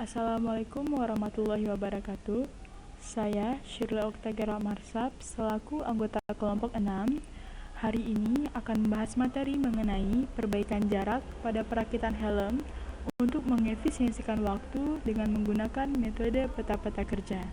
Assalamualaikum warahmatullahi wabarakatuh. Saya Shirley Oktagera Marsab selaku anggota kelompok 6. Hari ini akan membahas materi mengenai perbaikan jarak pada perakitan helm untuk mengefisiensikan waktu dengan menggunakan metode peta-peta kerja.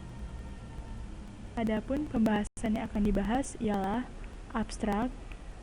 Adapun pembahasan yang akan dibahas ialah abstrak,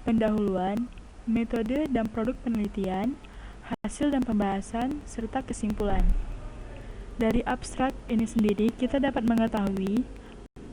pendahuluan, metode dan produk penelitian, hasil dan pembahasan, serta kesimpulan. Dari abstrak ini sendiri, kita dapat mengetahui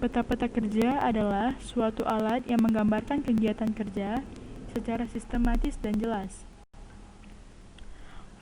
peta-peta kerja adalah suatu alat yang menggambarkan kegiatan kerja secara sistematis dan jelas.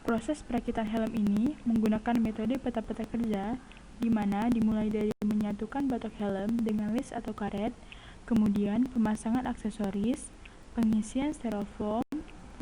Proses perakitan helm ini menggunakan metode peta-peta kerja, di mana dimulai dari menyatukan batok helm dengan list atau karet, kemudian pemasangan aksesoris, pengisian styrofoam,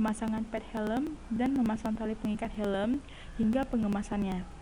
pemasangan pad helm, dan memasang tali pengikat helm, hingga pengemasannya.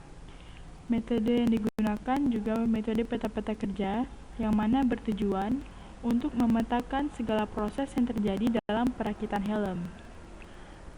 Metode yang digunakan juga metode peta-peta kerja, yang mana bertujuan untuk memetakan segala proses yang terjadi dalam perakitan helm.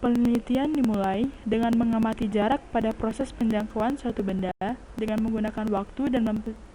Penelitian dimulai dengan mengamati jarak pada proses penjangkauan suatu benda dengan menggunakan waktu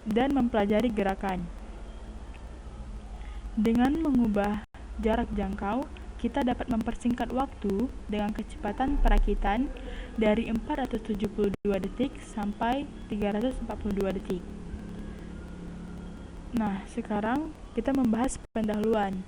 dan mempelajari gerakan. Dengan mengubah jarak jangkau, kita dapat mempersingkat waktu dengan kecepatan perakitan dari 472 detik sampai 342 detik. Nah, sekarang kita membahas pendahuluan.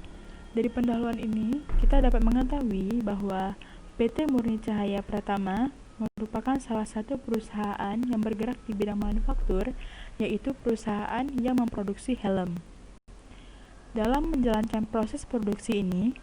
Dari pendahuluan ini, kita dapat mengetahui bahwa PT Murni Cahaya Pratama merupakan salah satu perusahaan yang bergerak di bidang manufaktur, yaitu perusahaan yang memproduksi helm. Dalam menjalankan proses produksi ini,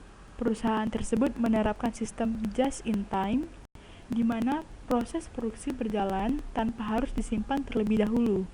perusahaan tersebut menerapkan sistem just-in-time, di mana proses produksi berjalan tanpa harus disimpan terlebih dahulu.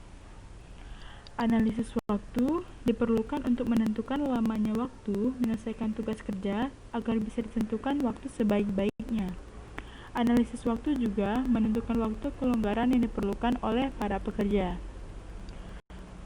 Analisis waktu diperlukan untuk menentukan lamanya waktu menyelesaikan tugas kerja agar bisa ditentukan waktu sebaik-baiknya. Analisis waktu juga menentukan waktu kelonggaran yang diperlukan oleh para pekerja.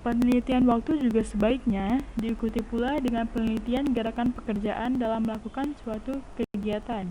Penelitian waktu juga sebaiknya diikuti pula dengan penelitian gerakan pekerjaan dalam melakukan suatu kegiatan,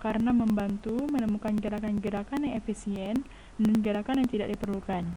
karena membantu menemukan gerakan-gerakan yang efisien dan gerakan yang tidak diperlukan.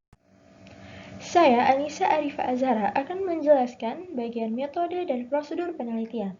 Saya, Anissa Arifa Azhara, akan menjelaskan bagian metode dan prosedur penelitian.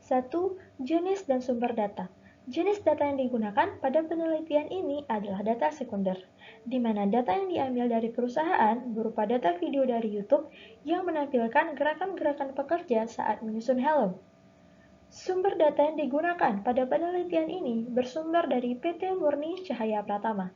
1. Jenis dan sumber data. Jenis data yang digunakan pada penelitian ini adalah data sekunder, di mana data yang diambil dari perusahaan berupa data video dari YouTube yang menampilkan gerakan-gerakan pekerja saat menyusun helm. Sumber data yang digunakan pada penelitian ini bersumber dari PT Murni Cahaya Pratama.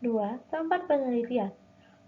2. Tempat penelitian.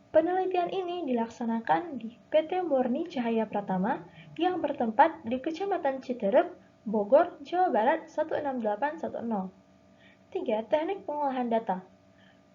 Penelitian ini dilaksanakan di PT Murni Cahaya Pratama yang bertempat di Kecamatan Citerep, Bogor, Jawa Barat 16810. 3. Teknik pengolahan data.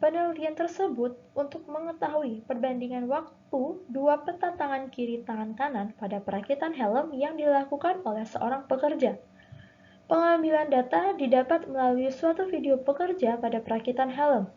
Penelitian tersebut untuk mengetahui perbandingan waktu dua peta tangan kiri tangan kanan pada perakitan helm yang dilakukan oleh seorang pekerja. Pengambilan data didapat melalui suatu video pekerja pada perakitan helm.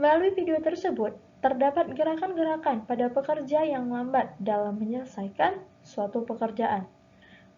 Melalui video tersebut, terdapat gerakan-gerakan pada pekerja yang lambat dalam menyelesaikan suatu pekerjaan.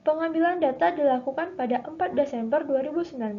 Pengambilan data dilakukan pada 4 Desember 2019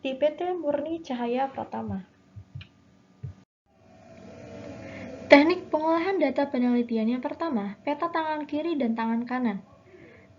di PT Murni Cahaya Pratama. Teknik pengolahan data penelitian yang pertama, peta tangan kiri dan tangan kanan.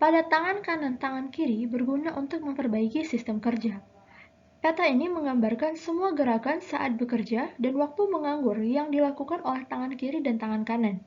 Pada tangan kanan, tangan kiri berguna untuk memperbaiki sistem kerja. Peta ini menggambarkan semua gerakan saat bekerja dan waktu menganggur yang dilakukan oleh tangan kiri dan tangan kanan.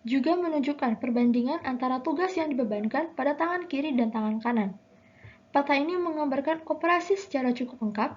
Juga menunjukkan perbandingan antara tugas yang dibebankan pada tangan kiri dan tangan kanan. Peta ini menggambarkan operasi secara cukup lengkap.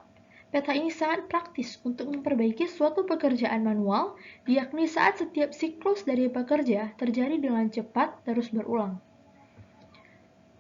Peta ini sangat praktis untuk memperbaiki suatu pekerjaan manual, yakni saat setiap siklus dari pekerja terjadi dengan cepat terus berulang.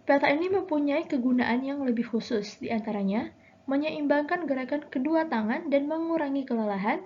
Peta ini mempunyai kegunaan yang lebih khusus, diantaranya menyeimbangkan gerakan kedua tangan dan mengurangi kelelahan,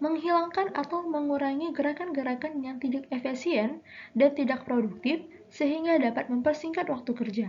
menghilangkan atau mengurangi gerakan-gerakan yang tidak efisien dan tidak produktif sehingga dapat mempersingkat waktu kerja.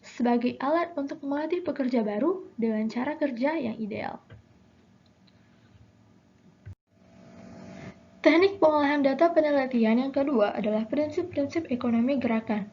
Sebagai alat untuk melatih pekerja baru dengan cara kerja yang ideal. Teknik pengolahan data penelitian yang kedua adalah prinsip-prinsip ekonomi gerakan.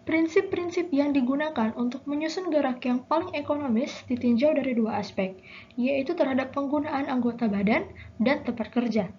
Prinsip-prinsip yang digunakan untuk menyusun gerak yang paling ekonomis ditinjau dari dua aspek, yaitu terhadap penggunaan anggota badan dan tempat kerja.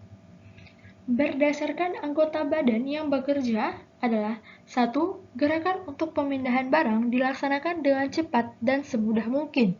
berdasarkan anggota badan yang bekerja adalah 1. Gerakan untuk pemindahan barang dilaksanakan dengan cepat dan semudah mungkin.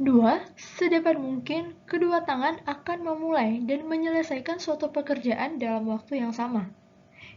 2. Sedapat mungkin, kedua tangan akan memulai dan menyelesaikan suatu pekerjaan dalam waktu yang sama.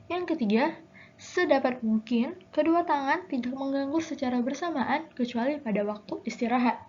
Yang ketiga, sedapat mungkin, kedua tangan tidak mengganggu secara bersamaan kecuali pada waktu istirahat.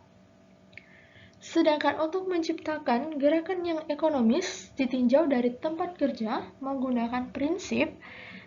Sedangkan untuk menciptakan gerakan yang ekonomis ditinjau dari tempat kerja menggunakan prinsip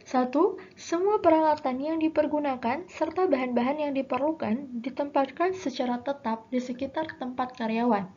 1. Semua peralatan yang dipergunakan serta bahan-bahan yang diperlukan ditempatkan secara tetap di sekitar tempat karyawan.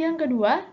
Yang kedua,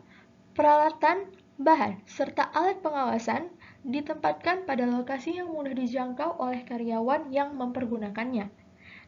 peralatan, bahan, serta alat pengawasan ditempatkan pada lokasi yang mudah dijangkau oleh karyawan yang mempergunakannya.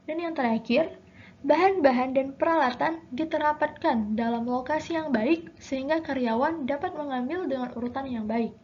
Dan yang terakhir, bahan-bahan dan peralatan diterapkan dalam lokasi yang baik sehingga karyawan dapat mengambil dengan urutan yang baik.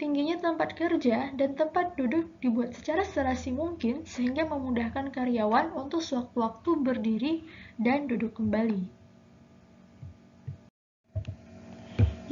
Tingginya tempat kerja dan tempat duduk dibuat secara serasi mungkin sehingga memudahkan karyawan untuk sewaktu-waktu berdiri dan duduk kembali.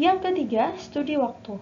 Yang ketiga, studi waktu.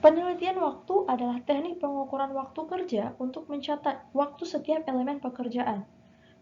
Penelitian waktu adalah teknik pengukuran waktu kerja untuk mencatat waktu setiap elemen pekerjaan.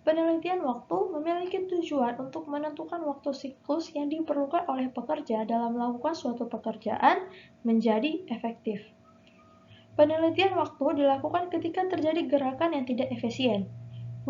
Penelitian waktu memiliki tujuan untuk menentukan waktu siklus yang diperlukan oleh pekerja dalam melakukan suatu pekerjaan menjadi efektif. Penelitian waktu dilakukan ketika terjadi gerakan yang tidak efisien.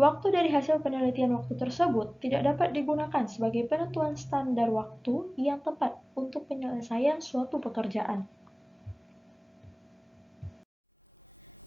Waktu dari hasil penelitian waktu tersebut tidak dapat digunakan sebagai penentuan standar waktu yang tepat untuk penyelesaian suatu pekerjaan.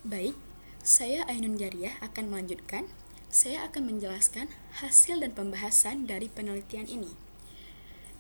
Baik, saya Ainun Jariah akan melanjutkan. Saya akan menjelaskan hasil dan pembahasan dari penelitian ini.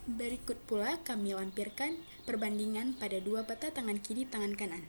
Berikut pula kami lampirkan perbandingan pada dua peta tangan kiri tangan kanan.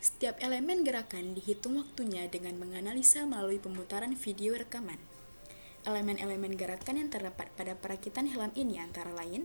Setiap elemen gerakan dihitung waktunya dengan menganalisa melalui pemutaran video rekaman. Elemen-elemen gerakan yang terdapat pada perakitan helm ini antara lain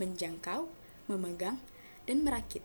menjangkau, memegang, dan merakit.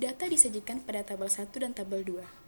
Data disajikan pada tabel 1 dan tabel 2.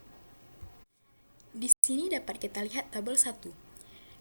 Di sini dapat kita lihat tabel 1.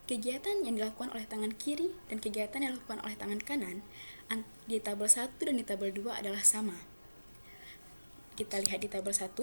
Kegiatan yang dilakukan oleh tangan kiri dan kegiatan yang dilakukan oleh tangan kanan di tabel 1 dan di tabel 2 adalah sama. Kita lihat di tabel 1,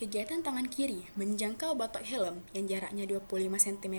kegiatan tangan kiri menjangkau batok helm yang jaraknya 25 cm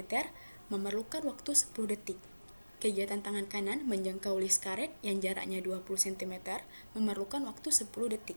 memerlukan waktu 10 detik. Kegiatan tangan kanan menjangkau list karet yang jaraknya 20 cm memerlukan waktu 10 detik.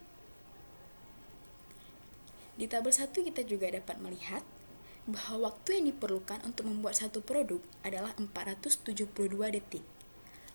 Di tabel 1 kita juga dapat melihat bahwa waktu yang diperlukan untuk membuat satu produk adalah 472 detik.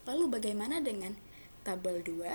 Lalu bagaimana dengan tabel 2?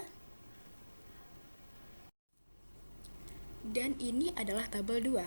Dan ini adalah tabel 2.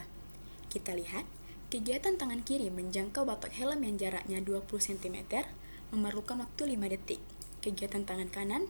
Kita lihat, kegiatan tangan kiri menjangkau batok helm yang jaraknya 20 cm memerlukan waktu 5 detik. Kegiatan tangan kanan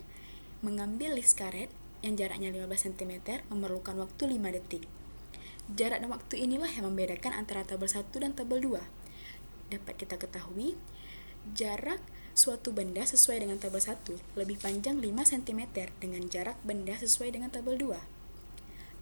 mengambil list karet yang jaraknya 15 cm memerlukan waktu 5 detik. Jarak dan waktu inilah yang membedakan antara tabel 1 dan tabel 2. Dapat kita ketahui, jarak suatu benda sesuai dengan tabel 1 lebih panjang 5 cm dengan jarak benda sesuai dengan tabel 2.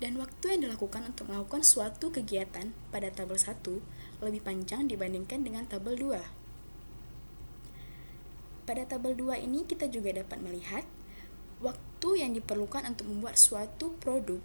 Dan waktu yang dilakukan untuk melakukan suatu kegiatan pada tabel 1 lebih panjang dibandingkan dengan tabel 2. Pada tabel 2 ini kita juga dapat melihat waktu yang diperlukan untuk membuat suatu produk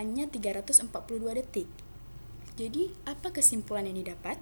hanya 342 detik. Jadi, apa kesimpulan yang didapat?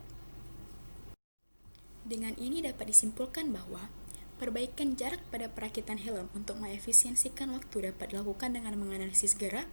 Dengan ini dapat disimpulkan bahwa perbaikan jarak pada perakitan helm untuk mengefisiensikan waktu dapat dilakukan dengan menganalisis gerak,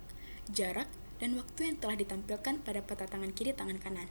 jarak, dan waktu yang telah ditampilkan pada peta tangan kiri tangan kanan.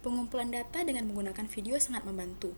Pengumpulan data dengan menggunakan video sangat membantu.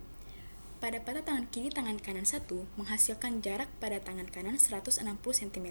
Pada peta tangan kiri tangan kanan 1 menghasilkan jarak pada tangan kanan 160 cm,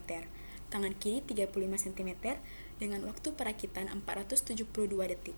tangan kiri 35 cm dengan waktu perakitan 472 detik.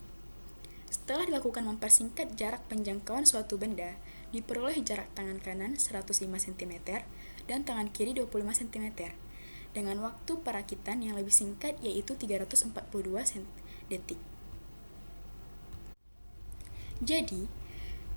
Setelah dilakukan mempersingkat jarak penjangkauan suatu benda, diperoleh jarak tangan kanan 105 cm dan tangan kiri 25 cm dengan waktu perakitan yang lebih singkat yaitu 342 detik. Jadi,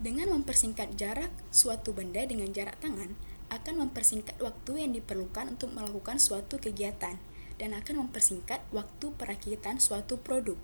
dengan mempersingkat jarak suatu benda dengan jarak tangan, akan mempersingkat waktu yang diperlukan untuk melakukan suatu kegiatan dan akan mempersingkat waktu perakitan suatu produk.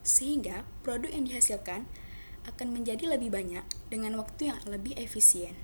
Sehingga produk yang dihasilkan akan menjadi lebih banyak dengan waktu yang lebih efisien.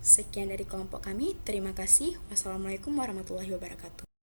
Sekian dari kelompok kami. Terima kasih. Wassalamualaikum warahmatullahi wabarakatuh.